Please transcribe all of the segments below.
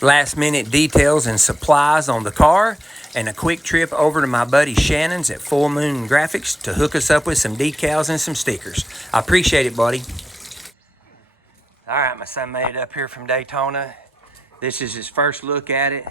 last minute details and supplies on the car, and a quick trip over to my buddy Shannon's at Full Moon Graphics to hook us up with some decals and some stickers. I appreciate it, buddy. All right, my son made it up here from Daytona. This is his first look at it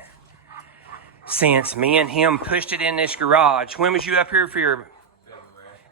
since me and him pushed it in this garage. When was you up here for your...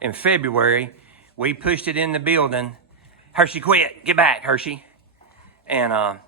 In February. We pushed it in the building. Hershey, quit. Get back, Hershey. And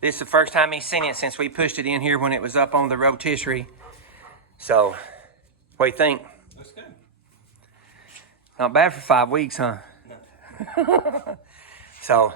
this is the first time he's seen it since we pushed it in here when it was up on the rotisserie. So, what do you think? Looks good. Not bad for 5 weeks, huh? No. So,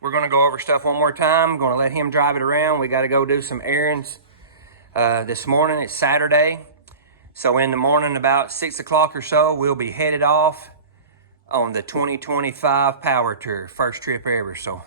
we're going to go over stuff one more time. Going to let him drive it around. We got to go do some errands this morning. It's Saturday. So, in the morning, about 6 o'clock or so, we'll be headed off on the 2025 Power Tour. First trip ever. So,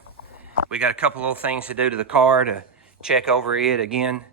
we got a couple little things to do to the car to check over it again.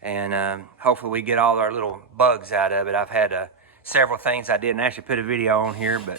And hopefully we get all our little bugs out of it. I've had several things I didn't actually put a video on here, but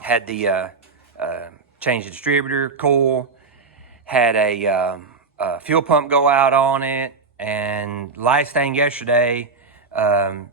had the change the distributor coil, had a fuel pump go out on it, and last thing yesterday,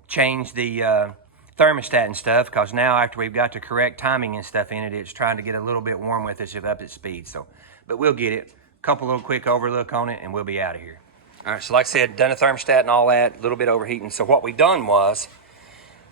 changed the thermostat and stuff, because now after we've got the correct timing and stuff in it, it's trying to get a little bit warm with us up at speed. So, but we'll get it. Couple little quick overlook on it, and we'll be out of here. All right, so like I said, done a thermostat and all that, a little bit overheating. So what we done was,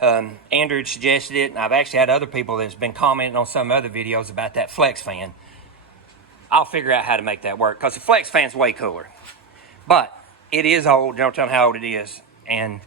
Andrew suggested it, and I've actually had other people that's been commenting on some other videos about that flex fan. I'll figure out how to make that work, because the flex fan's way cooler. But it is old, don't tell them how old it is. And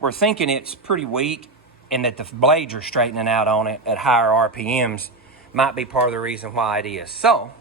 we're thinking it's pretty weak, and that the blades are straightening out on it at higher RPMs might be part of the reason why it is. So,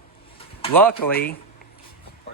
luckily,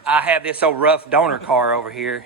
I have this old rough donor car over here.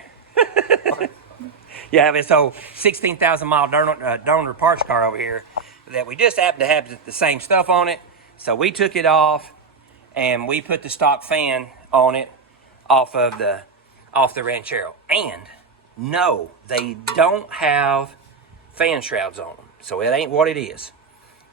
Yeah, I have this old 16,000 mile donor parts car over here that we just happen to have the same stuff on it. So we took it off and we put the stock fan on it off the Ranchero. And no, they don't have fan shrouds on them. So it ain't what it is.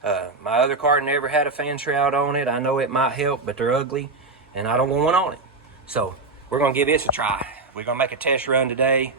My other car never had a fan shroud on it. I know it might help, but they're ugly and I don't want one on it. So we're going to give this a try. We're going to make a test run today.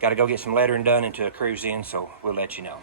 Got to go get some lettering done into a cruise in, so we'll let you know.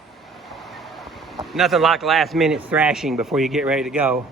Nothing like last minute thrashing before you get ready to go.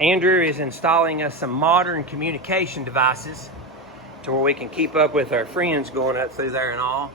Andrew is installing us some modern communication devices to where we can keep up with our friends going up through there and all.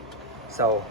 So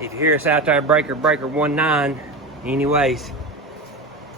if you hear us out there, breaker 19, anyways.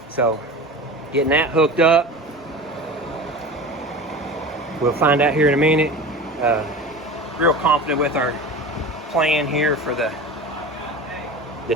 So getting that hooked up. We'll find out here in a minute. Real confident with our plan here for the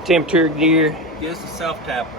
temperature gear. Just a self-tapper.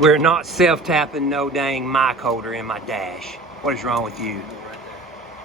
We're not self-tapping no dang mic holder in my dash. What is wrong with you?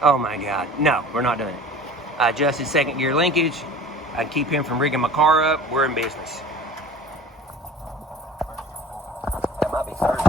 Oh my God. No, we're not doing it. I adjusted second gear linkage. I'd keep him from rigging my car up. We're in business. That might be third.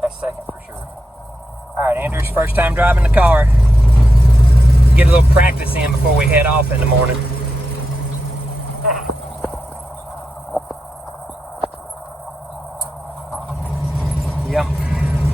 That's second for sure. All right, Andrew's first time driving the car. Get a little practice in before we head off in the morning. Yep,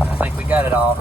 I think we got it all.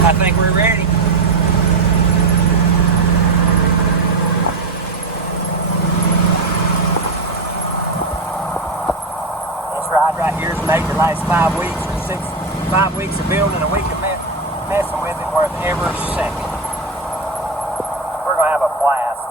I think we're ready. This ride right here has made the last 5 weeks or 5 weeks of building, a week of messing with it worth every second. We're gonna have a blast.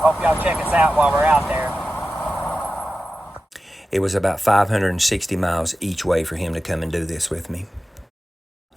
Hope y'all check us out while we're out there. It was about 560 miles each way for him to come and do this with me.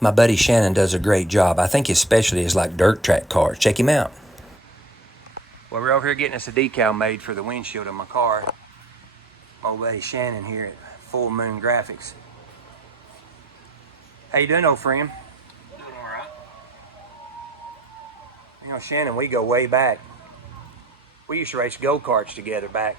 My buddy Shannon does a great job. I think his specialty is like dirt track cars. Check him out. Well, we're over here getting us a decal made for the windshield of my car. My old buddy Shannon here at Full Moon Graphics. How you doing, old friend? Doing all right. You know, Shannon, we go way back. We used to race go-karts together back,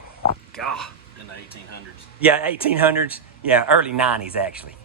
God. In the 1800s. Yeah, 1800s. Yeah, early 90s, actually.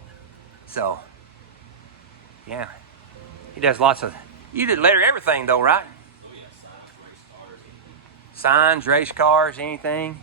So, yeah. He does lots of You did letter everything though, right? Oh yeah, signs, race cars. Signs, race cars, anything.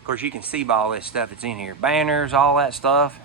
Of course, you can see all this stuff that's in here. Banners, all that stuff.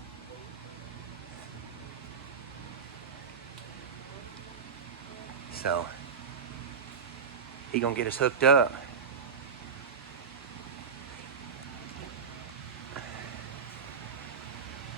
So, he gonna get us hooked up.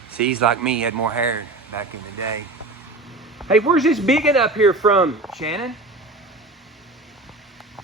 See, he's like me, he had more hair back in the day. Hey, where's this big one up here from, Shannon?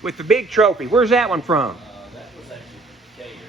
With the big trophy, where's that one from? That was actually from Decatur.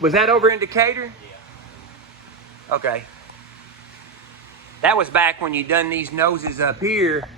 Was that over in Decatur? Yeah. Okay. That was back when you done these noses up here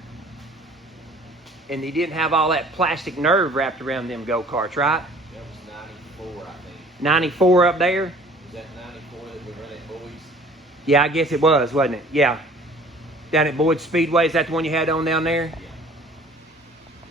and they didn't have all that plastic nerve wrapped around them go-karts, right? That was 94, I think. 94 up there? Was that 94 that we run at Boys? Yeah, I guess it was, wasn't it? Yeah. Down at Boyd Speedway, is that the one you had on down there?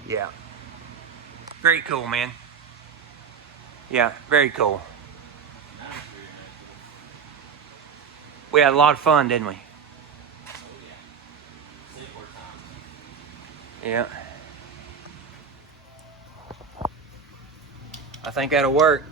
Yeah. Yeah. Very cool, man. Yeah, very cool. 93 We had a lot of fun, didn't we? Oh yeah. Simpler times. Yeah. I think that'll work.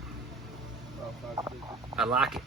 I like it.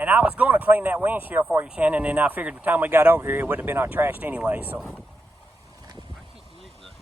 And I was going to clean that windshield for you, Shannon, and I figured by the time we got over here, it would have been all trashed anyway, so. I can't believe that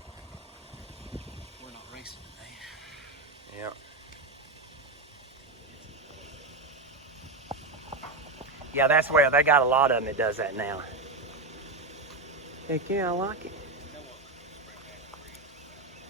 we're not racing today. Yeah. Yeah, that's where they got a lot of them that does that now. Heck yeah, I like it.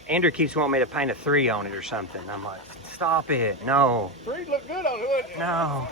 Andrew keeps wanting me to paint a 3 on it or something. I'm like, stop it. No. 3 look good on it, wouldn't it? No.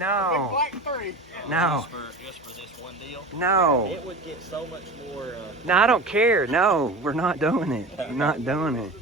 No. Big black 3. No. Just for this one deal. No. It would get so much more. No, I don't care. No, we're not doing it. We're not doing it.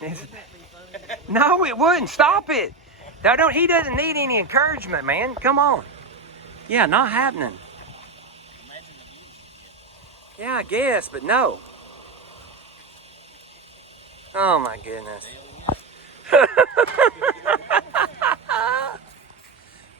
It's- No, it wouldn't. Stop it. He doesn't need any encouragement, man. Come on. Yeah, not happening. Yeah, I guess, but no. Oh my goodness.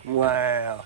Wow.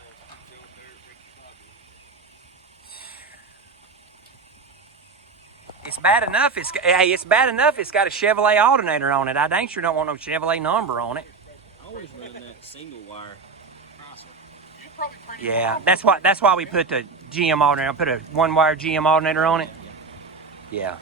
It's bad enough. It's bad enough. It's got a Chevrolet alternator on it. I dang sure don't want no Chevrolet number on it. I always run that single wire Chrysler. Yeah, that's why we put the GM alternator. I put a 1-wire GM alternator on it. Yeah.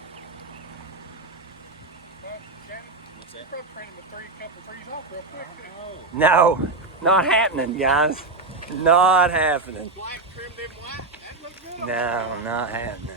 What's that? No, not happening, guys. Not happening. Black trim them white. That looks good. No, not happening.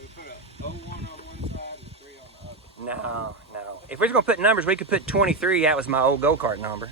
We put a 01 on one side and 3 on the other. No. If we was gonna put numbers, we could put 23. That was my old go-kart number.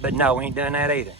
But no, we ain't done that either.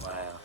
Wow.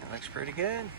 That looks pretty good.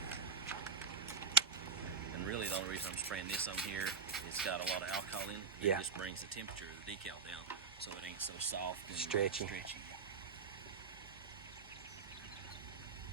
And really, the only reason I'm spraying this on here, it's got a lot of alcohol in it. Yeah. It just brings the temperature of the decal down, so it ain't so soft and Stretchy.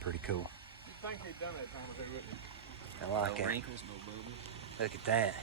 Pretty cool. You think he'd done that time or two, wouldn't he? I like No it. wrinkles, no bubbles. Look at that.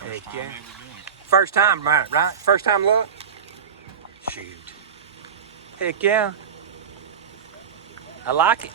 Heck First time yeah. ever doing it. First time, right? First time look? Shoot. Heck yeah. I like it.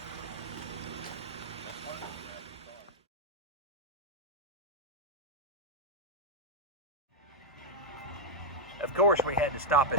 Of course, we had to stop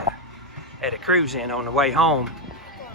at a cruise in on the way home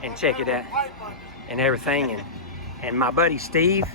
and check it out and everything. And my buddy Steve,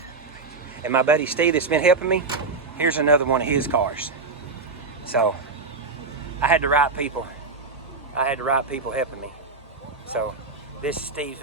that's been helping me, here's another one of his cars. So I had the right people helping me. So this is Steve's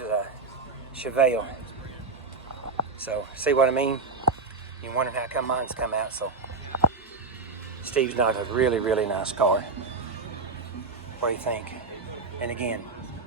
Chevelle. So see what I mean? You're wondering how come mine's come out. So Steve's not a really, really nice car. What do you think? And again,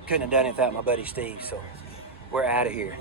couldn't have done it without my buddy Steve. So we're out of here.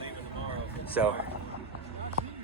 So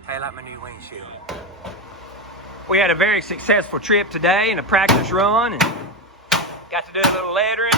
I like my new windshield. We had a very successful trip today and a practice run, and got to do a little lettering,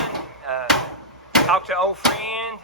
talk to an old friend,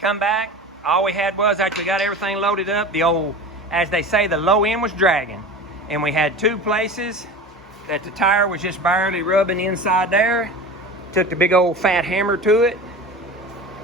come back. All we had was, after we got everything loaded up, the old, as they say, the low end was dragging. And we had 2 places, that the tire was just barely rubbing inside there. Took the big old fat hammer to it.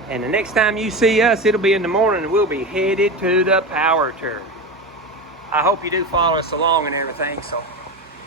And the next time you see us, it'll be in the morning and we'll be headed to the power tour. I hope you do follow us along and everything. So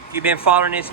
if you've been following this,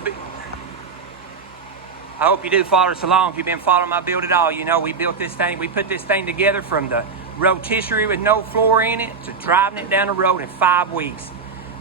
I hope you do follow us along. If you've been following my build at all, you know we built this thing. We put this thing together from the rotisserie with no floor in it to driving it down the road in 5 weeks.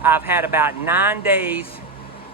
I've had about 9 days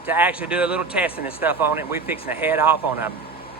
to actually do a little testing and stuff on it. We're fixing to head off on a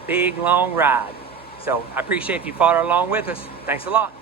big, long ride. So I appreciate you following along with us. Thanks a lot.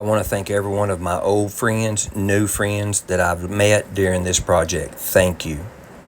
I want to thank every one of my old friends, new friends that I've met during this project. Thank you.